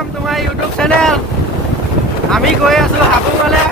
Welcome to my YouTube channel आमी गई आसो हाबुंगले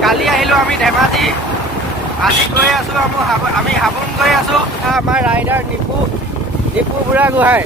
काली आहिलो आमी धेमाजी আজি गई आसो आमी हाबुंग गई आसो आमार राइडर निपु बुरा गोहाई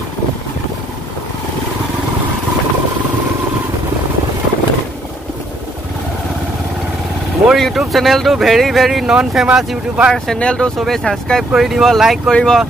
मोर यूट्यूब चैनल तो भेरी नन फेमास यूट्यूबर चैनल तो सबे सब्सक्राइब कर दिबो लाइक करिबो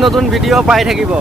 नतुन भिडिओ पाई থাকিব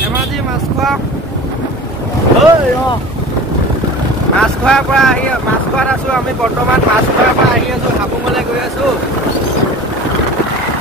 धेमाजी माछखोৱা माछखোৱাৰ পৰা আহি মাছখোৱাত আছো আমি বৰ্তমান মাছখোৱাৰ পৰা আহি আছো হাবুঙলৈ গৈ আছো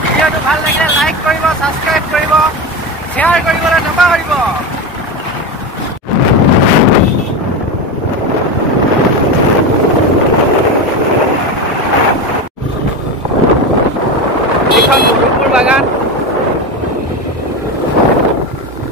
ভিডিঅটো ভাল লাগিলে লাইক কৰিব সাবস্ক্ৰাইব কৰিব শেয়াৰ কৰিবলৈ নাপাহৰিব मधुपुर बागान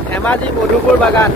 धेमाजी मधुपुर बागान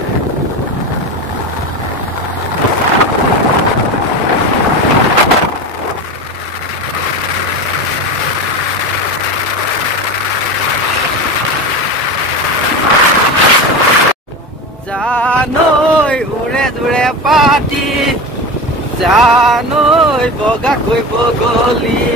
जानोई उरे दुरे पाटी जानोई बगा कोई बगली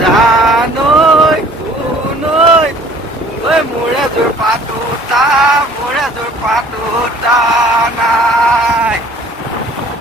जानोई कुनोई ओए मोरे जोर पाटुटा नाय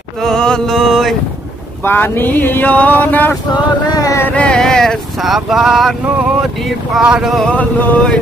तोलोई पानियना चले रे साबानो दी पारलोई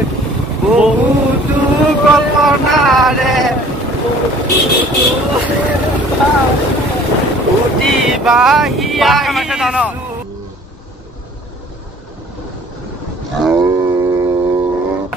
बहुतु कल्पना रे उठी बाही आइसु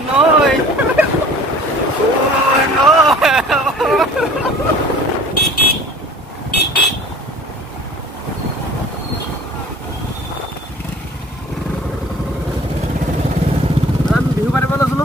Noi. Oh no. বিহু পাতিব লৈছিলো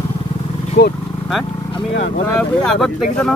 ক'ত হা আমি আগত দেখিছে ন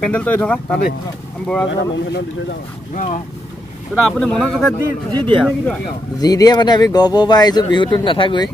পেণ্ডেল তৈ থকা তাতে আমি বৰা দাদা আপুনি মনৰ জোখত যি দিয়ে মানে আমি গব বা আহিছো বিহুটোত নাথাকোই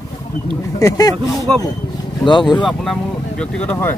গব আপোনাৰ মোৰ ব্যক্তিগত হয়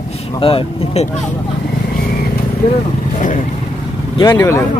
কিমান দিব লাগিব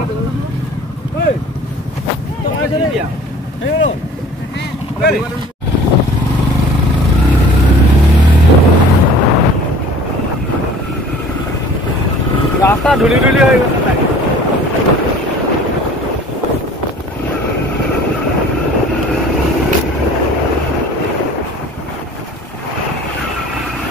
रास्ता धुली हो गया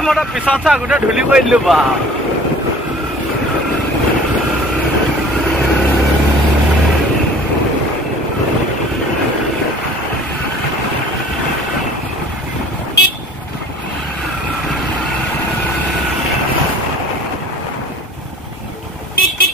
मोटा पिछा से आगुटे धुली कर दिलो बा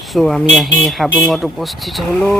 सो आमी आही हाबुङত उपस्थित हलो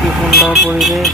কি সুন্দৰ পৰিৱেশ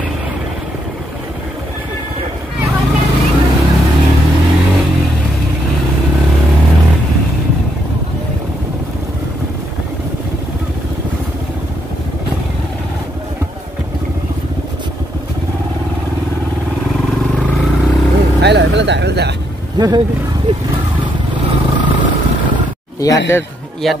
ইয়াত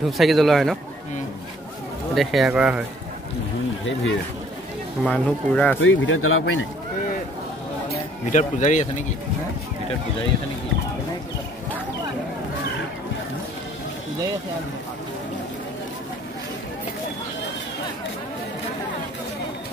ধূপ চাকি জ্বলোৱা হয় ন সেয়া কৰা হয় মানুহ পুৰা আছে ভিতৰত জ্বলাব পাৰি নাই ভিতৰত পূজাৰী আছে নেকি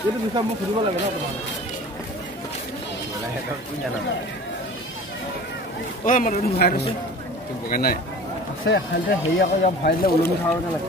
এইটো বিষয় মোক সুধিব লাগে ন তোমাৰ মই ভৰাই আছো বগা নাই আছে খালি হেৰি আকৌ যাম ভৰাই দিলে ওলমি খাবলৈ লাগে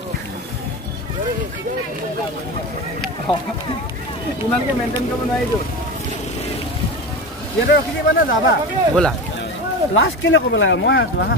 ইমানকে মেইনটেইন কৰিব নোৱাৰিতো ইয়াতে ৰখি দিবা না যাবা ব'লা লাষ্ট কেলে ক'ব লাগে মই আছো হা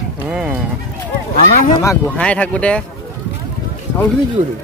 আমাৰ গোহাঁই থাকোঁতে চাউলখিনি কি কৰিলি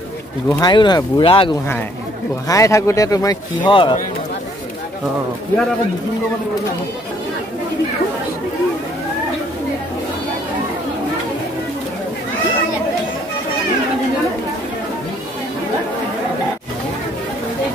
গোহাঁইও নহয় বুঢ়া গোহাঁই থাকোঁতে তোমাৰ কিহৰ ইয়াৰ আগত বুকিং কৰিব লাগিব।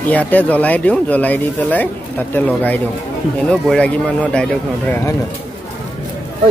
ইয়াতে জ্বলাই দিওঁ, জ্বলাই দি পেলাই তাতে লগাই দিওঁ। এনেও বৈৰাগী মানুহৰ ডাইৰেক্ট নধৰে হয় নহয়?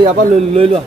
ইয়াৰ পৰা লৈ লোৱা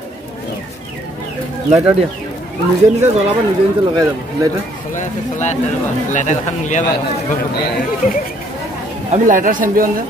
লাইটাৰ দিয়া, নিজে নিজে জ্বলাব, নিজে নিজে লগাই যাব। লাইটাৰ লাইটাৰ কথা উলিয়াবা, আমি লাইটাৰ চেম্পিয়ন যে।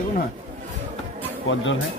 একো নহয় কত জল হে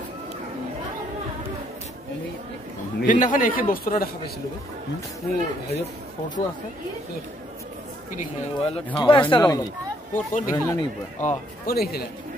সিদিনাখন একে বস্তু এটা দেখা পাইছিলো মোৰ হেৰিত ফটো আছে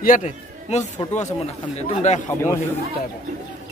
ইয়াতে মোৰ ফটো আছে মই দেখাম একদম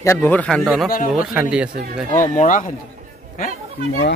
ইয়াত বহুত শান্ত ন, বহুত শান্তি আছে। মৰা শান্তি মৰা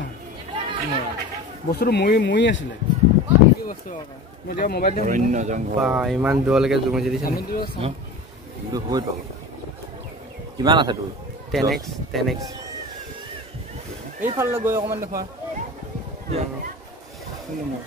বস্তুটো মই আছিলে ইমান দূৰলৈকে জুমুচি দিছে কিমান আছে তোৰ 10x এইফালে গৈ অকমান দেখুৱা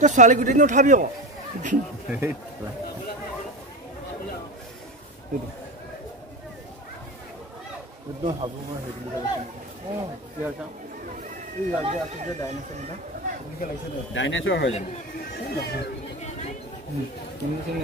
তই ছোৱালী গোটেইখিনি উঠাবি আকৌ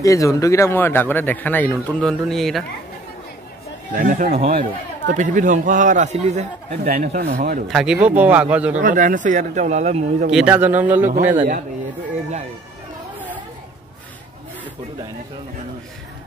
এই জন্তুকেইটা মই ডাকতে দেখা নাই, নতুন জন্তু নি এইকেইটা ডাইনোসৰ নহয় আৰু তই পৃথিৱী ধ্বংস হোৱাত আছিলি যে ডাইনোসৰ নহয় আৰু থাকিব পাব আগৰ জন্ম ডাইনোসৰ ইয়াত এতিয়া ওলালে মৰি যাব। কেইটা জন্ম ললো কোনে জানে?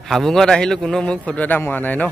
হাবুঙত আহিলো কোনো মোক ফটো এটা মৰা নাই ন।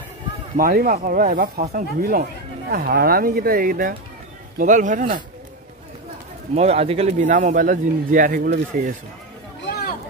মাৰিম আকৌ এবাৰ ফাৰ্ষ্ট টাইম ঘূৰি লওঁ। হাৰামি কেইটা এইকেইটা মোবাইল ভৰাই থ না, মই আজিকালি বিনা মোবাইলত জীয়াই থাকিবলৈ বিচাৰি আছো।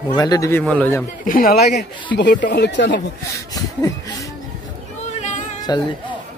মোবাইলটো দিবি মই লৈ যাম। নালাগে বহুত টকা লোকচান হ'ব। চালি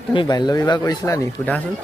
তুমি বাল্য বিবাহ কৰিছিলা নি সোধাচোন।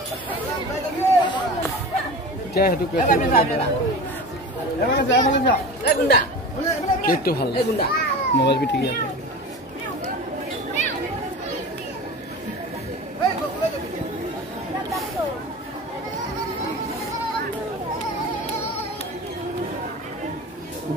সেইটো ভাল মোবাইল বি ঠিকে আছে।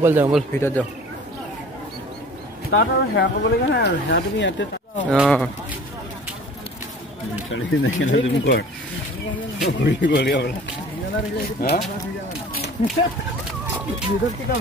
বল যাওঁ বল ভিতৰত যাওঁ। তাত আৰু সেয়া ক'বলগীয়া নাই আৰু সেয়া তুমি ইয়াতে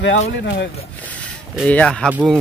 বেয়া বুলি নহয়। এয়া হাবুং,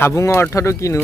হাবুঙৰ অৰ্থটো কিনো?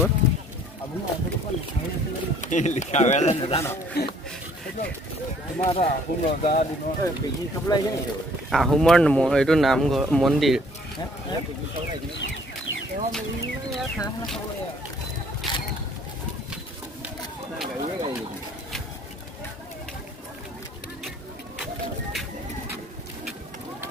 আহোমৰ এইটো নামঘৰ মন্দিৰ।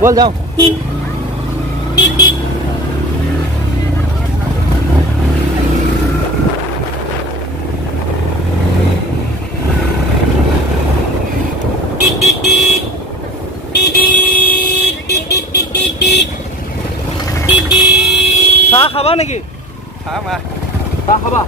বল যাও। চাহ খাবা নেকি? চাহ খাবা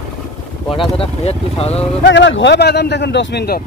পঢ়া চা ইয়াত কি খাওয়া ঘৰ পাই যাম দেখোন 10 মিনিটত।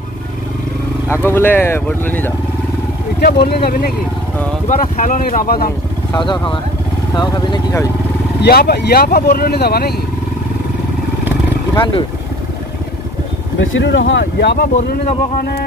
আকৌ বোলে বদলনি যাওঁ। এতিয়া বদলি যাবি নেকি? কিবা এটা খাই ল নেকি? ৰাবা যাম। চাও খাবা। চাও খাবি নে কি খাবি? ইয়াৰ পৰা বদলনি যাবা নেকি? কিমান দূৰ? বেছি দূৰ নহয়, ইয়াৰ পৰা বদলনি যাবৰ কাৰণে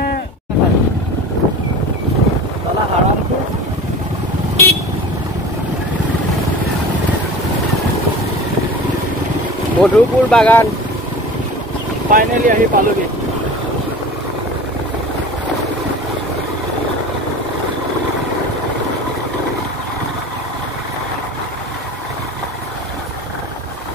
মধুপুৰ বাগান ফাইনেলি আহি পালোগে।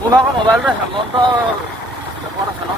মোৰ মোবাইলটো হেমন্ত আছে ন?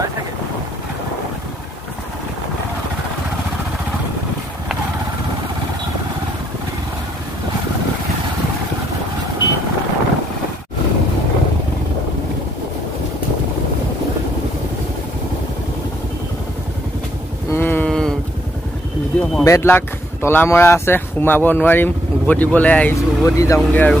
বেড লাক তলা মৰা আছে সোমাব নোৱাৰিম উভতিবলৈ আহিছোঁ উভতি যাওঁগৈ আৰু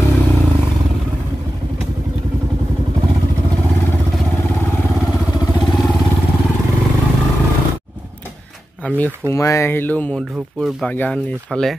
আমি সোমাই আহিলোঁ মধুপুৰ বাগান এইফালে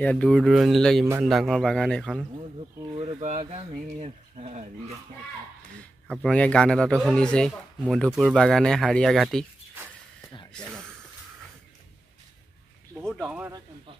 ইয়াত দূৰ দূৰণিলৈ ইমান ডাঙৰ বাগান এখন আপোনালোকে গান এটাতো শুনিছেই মধুপুৰ বাগানে হাৰিয়া ঘাটি বহুত ডাঙৰ এটা কেম্পাছ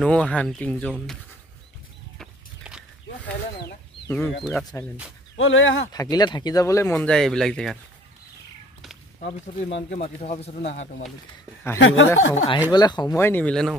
নো হান্টিং জোন পুৰা চাইলেণ্ট থাকিলে থাকি যাবলৈ মন যায় এইবিলাক জেগাত তাৰপিছতো ইমানকে মাতি থকাৰ পিছতো নাহা তোমালোক আহিবলৈ সময় নিমিলে ন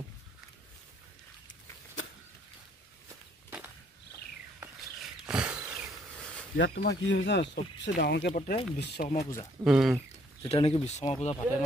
ইয়াত তোমাৰ কি হৈছে চবচে ডাঙৰকে পাতে বিশ্বকৰ্মা পূজা যেতিয়া নেকি বিশ্বকৰ্মা পূজা পাতে ন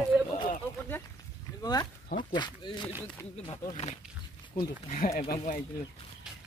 কোনটো এবাৰ মই আহিছিলোঁ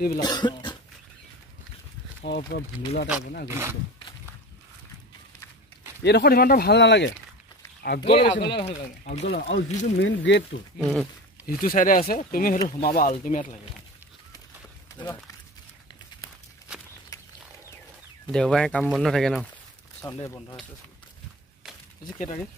এইবিলাক পুৰা ভুলুলা টাইপ না এইডোখৰত ইমান এটা ভাল নালাগে আগলৈ আৰু যিটো মেইন গেটটো সিটো চাইডে আছে তুমি সেইটো সোমাবা আল্টিমেট লাগে দেওবাৰে কাম বন্ধ থাকে ন চানডে বন্ধ আছে আজি কেই তাৰিখ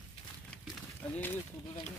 আজি 14 তাৰিখ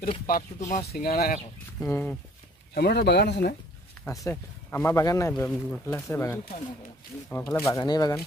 এইটো পাতটো তোমাৰ চিঙা নাই আকৌ আমাৰ এটা বাগান আছে নাই আছে আমাৰ বাগান নাই ফালে আছে বাগান আমাৰ ফালে বাগানেই বাগান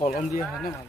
কলম দিয়ে হয় নে ভাল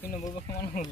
90 বছৰ মান হ'ল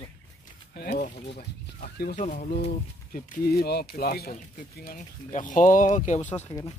হ'ব পাই 80 বছৰ নহ'লেও 50 প্লাছ 50 মান 100 কেইবছৰ থাকে না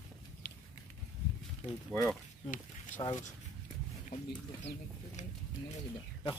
বয়স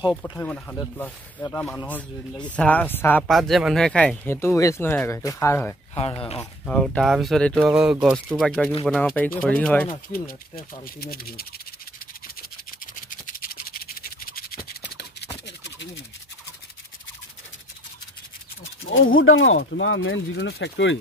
100 প্লাছ এটা মানুহৰ জিন্দগী চাহপাত যে মানুহে খায় সেইটো ৱেষ্ট নহয় আকৌ সেইটো সাৰ হয় আৰু তাৰপিছত এইটো আকৌ গছটো বা কিবা কিবি বনাব পাৰি খৰি হয় বহুত ডাঙৰ তোমাৰ মেইন যিটো ফেক্টৰী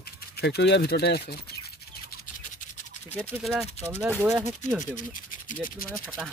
ভিতৰতে আছে টিকেটটো কেলা তললৈ গৈ আছে কি হৈছে বোলো গেটটো মানে ফটা